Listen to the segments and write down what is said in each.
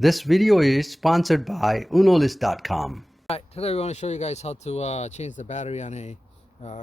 This video is sponsored by unolist.com. Alright, today we want to show you guys how to change the battery on a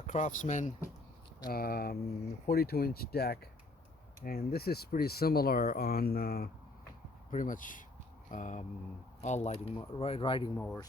Craftsman 42-inch deck, and this is pretty similar on pretty much all riding mowers.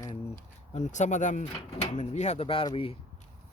And on some of them, I mean, we have the battery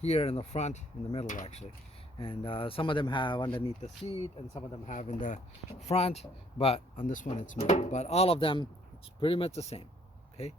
here in the front, in the middle actually, and some of them have underneath the seat, and some of them have in the front, but on this one it's middle. But all of them, it's pretty much the same. Okay.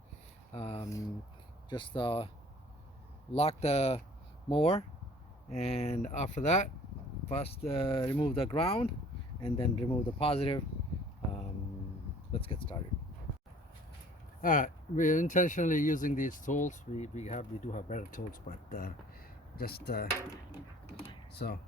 Just lock the mower, and after that, first remove the ground and then remove the positive. Let's get started. All right, we're intentionally using these tools. We do have better tools, but just so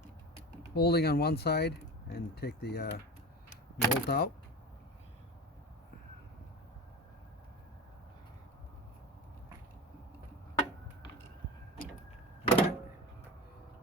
holding on one side and take the bolt out.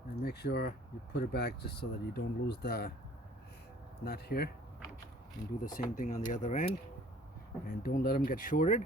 And make sure you put it back just so that you don't lose the nut here, and do the same thing on the other end, and don't let them get shorted.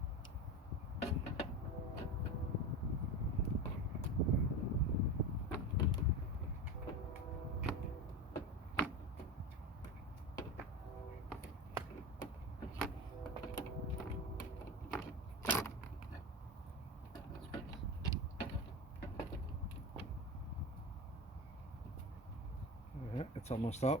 It's almost out.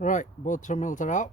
Alright, both terminals are out,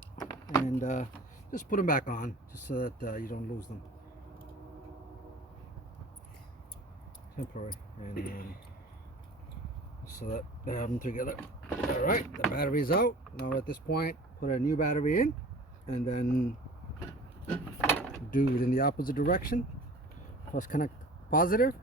and just put them back on just so that you don't lose them. Temporary, and so that they have them together. Alright, the battery's out. Now at this point, put a new battery in, and then do it in the opposite direction. First connect positive,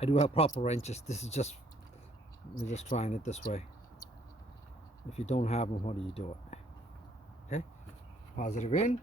I do have proper wrenches. This is just, we're just trying it this way. If you don't have them, how do you do it? Okay, positive in,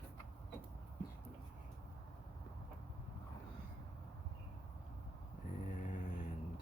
and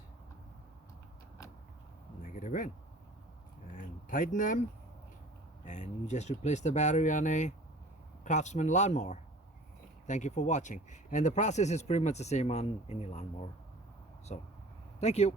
negative in, and tighten them, and you just replace the battery on a Craftsman lawnmower. Thank you for watching, and the process is pretty much the same on any lawnmower. So thank you.